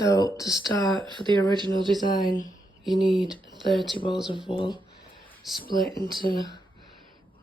So to start, for the original design, you need 30 balls of wool split into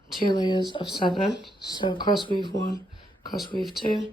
2 layers of 7. So cross weave 1, cross weave 2,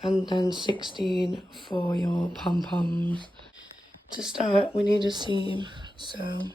and then 16 for your pom-poms. To start, we need a seam, so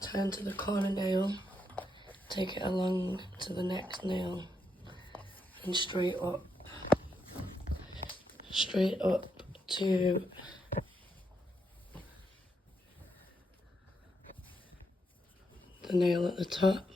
turn to the corner nail, take it along to the next nail, and straight up to the nail at the top,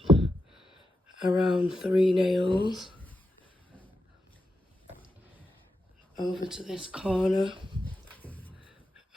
around 3 nails, over to this corner,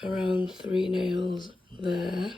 around 3 nails there,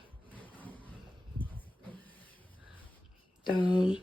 down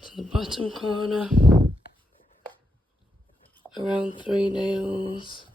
to the bottom corner, around 3 nails,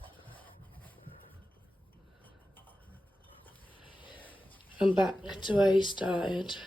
and back to where you started.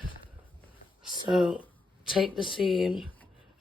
So take the seam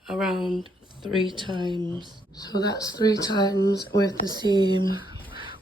around 3 times. So that's 3 times with the seam.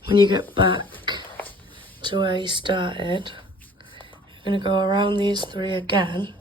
When you get back to where you started, you're going to go around these 3 again,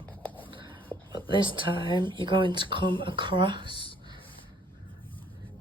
but this time you're going to come across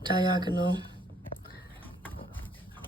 diagonal,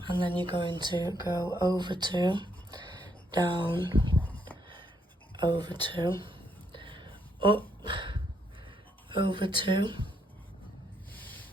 and then you're going to go over 2, down, over 2, up, over 2,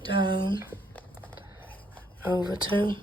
down, over 2.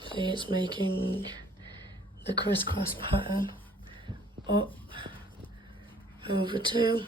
See, it's making the crisscross pattern. Up, over 2.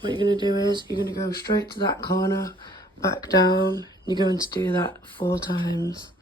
What you're going to do is you're going to go straight to that corner, back down. You're going to do that 4 times.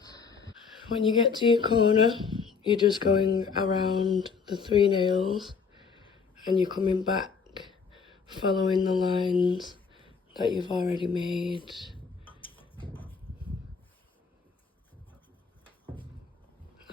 When you get to your corner, you're just going around the 3 nails, and you're coming back following the lines that you've already made.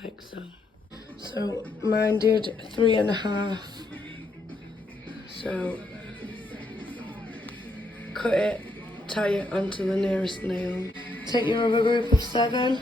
Like so. So mine did 3.5. So cut it, tie it onto the nearest nail. Take your other group of 7.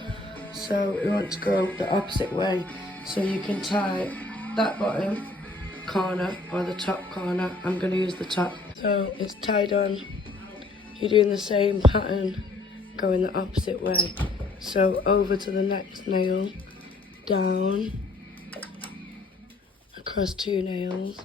So you want to go the opposite way. So you can tie that bottom corner or the top corner. I'm going to use the top. So it's tied on. You're doing the same pattern, going the opposite way. So over to the next nail, down, across 2 nails,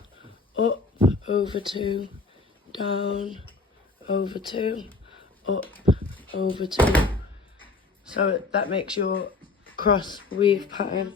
up, over 2, down, over 2, up, over 2. So that makes your cross weave pattern.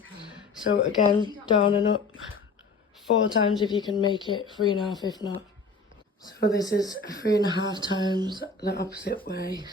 So again, down and up, 4 times if you can make it, 3.5 if not. So this is 3.5 times the opposite way.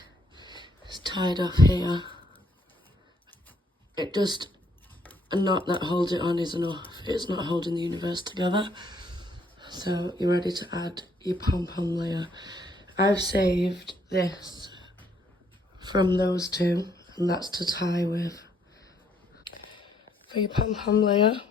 It's tied off here. It just, a knot that holds it on is enough. It's not holding the universe together. So you're ready to add your pom-pom layer. I've saved this from those 2, and that's to tie with. For your pom-pom layer,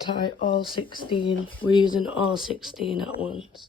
tie all 16. We're using all 16 at once.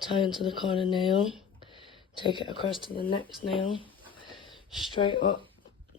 Tie into the corner nail, take it across to the next nail, straight up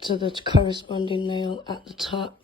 to the corresponding nail at the top,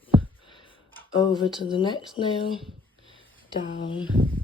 over to the next nail, down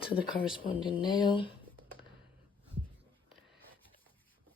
to the corresponding nail,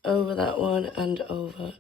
over that one and over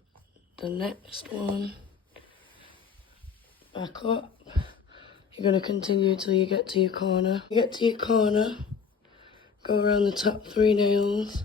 the next one, back up. You're going to continue till you get to your corner. You get to your corner, go around the top 3 nails,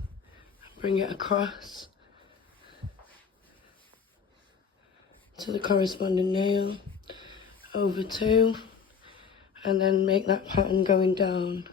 bring it across to the corresponding nail, over 2, and then make that pattern going down.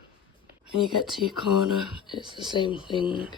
When you get to your corner, it's the same thing,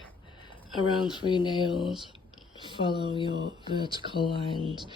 around 3 nails, follow your vertical lines.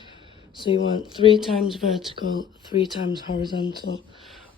So you want 3 times vertical, 3 times horizontal,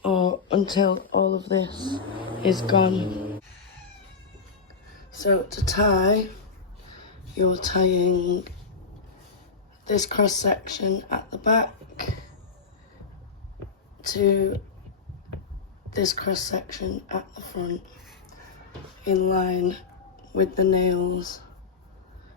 or until all of this is gone. So to tie, you're tying this cross section at the back to this cross section at the front, in line with the nails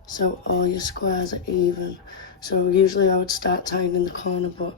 so all your squares are even. So usually I would start tying in the corner, but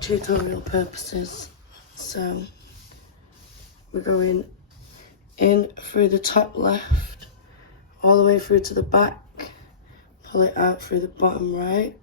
tutorial purposes. So we're going in through the top left, all the way through to the back, pull it out through the bottom right,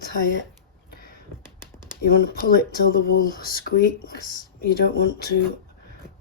tie it. You want to pull it till the wool squeaks. You don't want to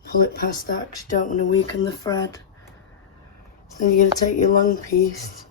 pull it past that because you don't want to weaken the thread. Then you're going to take your long piece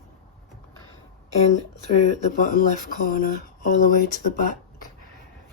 in through the bottom left corner, all the way to the back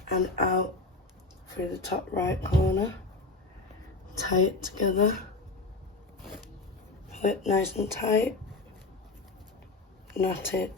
and out through the top right corner. Tie it together, pull it nice and tight, knot it,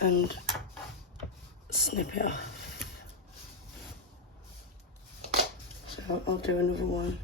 and snip it off. So I'll do another one.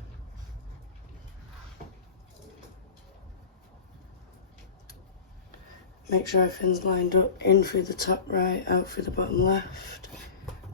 Make sure everything's lined up, in through the top right, out through the bottom left,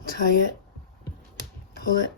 tie it, pull it,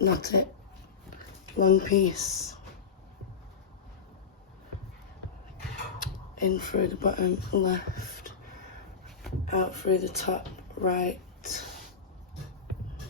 knot it, long piece, in through the bottom left, out through the top right,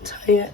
tie it,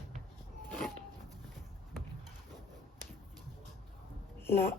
knot,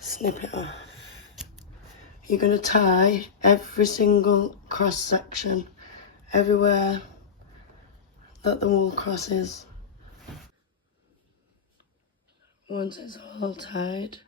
snip it off. You're going to tie every single cross section, everywhere that the wool crosses. Once it's all tied,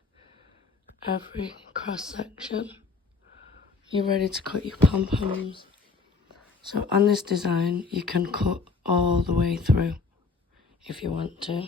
every cross section, you're ready to cut your pom-poms. So on this design, you can cut all the way through if you want to.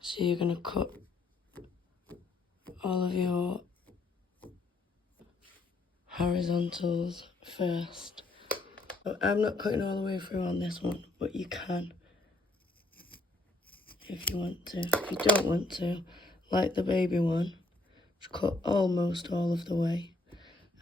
So you're going to cut all of your horizontals first. But I'm not cutting all the way through on this one, but you can if you want to. If you don't want to, like the baby one, just cut almost all of the way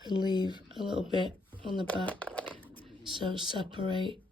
and leave a little bit on the back. So separate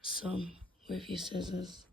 some with your scissors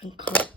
and cut.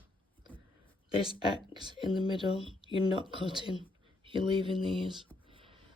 This X in the middle, you're not cutting, you're leaving these.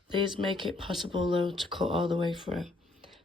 These make it possible though to cut all the way through.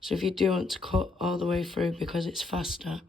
So if you do want to cut all the way through because it's faster,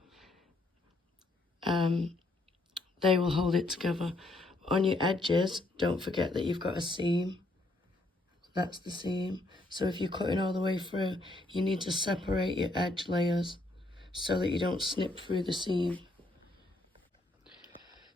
they will hold it together. On your edges, don't forget that you've got a seam. That's the seam. So if you're cutting all the way through, you need to separate your edge layers so that you don't snip through the seam.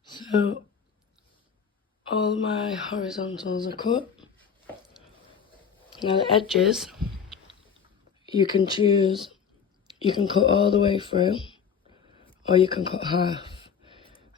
So all my horizontals are cut. Now the edges, you can choose, you can cut all the way through or you can cut half.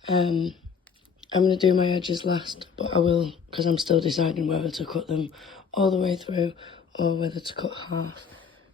I'm going to do my edges last, but I will, because I'm still deciding whether to cut them all the way through or whether to cut half.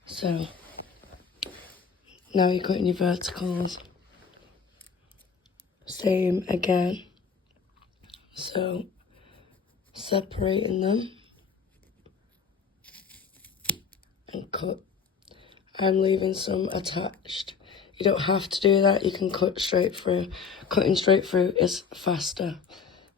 So now you're cutting your verticals. Same again. So separating them and cut. I'm leaving some attached. You don't have to do that, you can cut straight through. Cutting straight through is faster.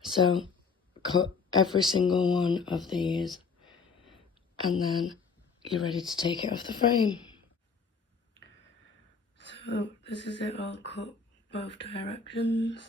So cut every single one of these and then you're ready to take it off the frame. So this is it all cut both directions.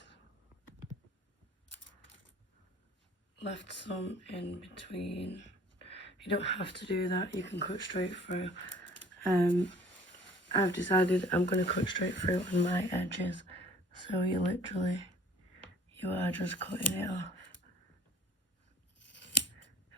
Left some in between. You don't have to do that, you can cut straight through. I've decided I'm going to cut straight through on my edges. So you are just cutting it off.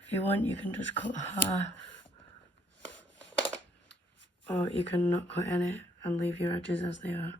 If you want, you can just cut half. Or you can not cut any and leave your edges as they are.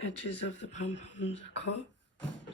Edges of the pom-poms are cut.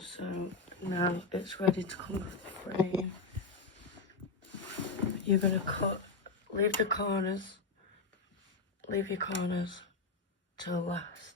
So now it's ready to come off the frame. You're going to cut, leave your corners till last.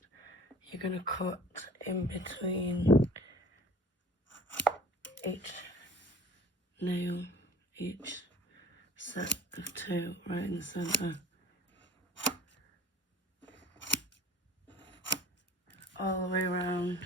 You're going to cut in between each nail, each set of 2 right in the centre. All the way around,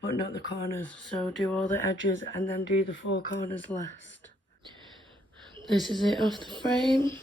but not the corners. So do all the edges and then do the 4 corners last. This is it off the frame.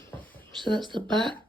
So that's the back.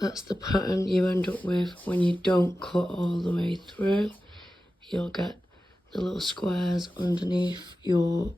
That's the pattern you end up with when you don't cut all the way through. You'll get the little squares underneath your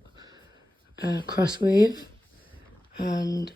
cross weave. And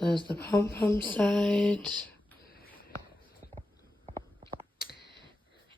there's the pom-pom side.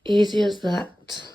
Easy as that.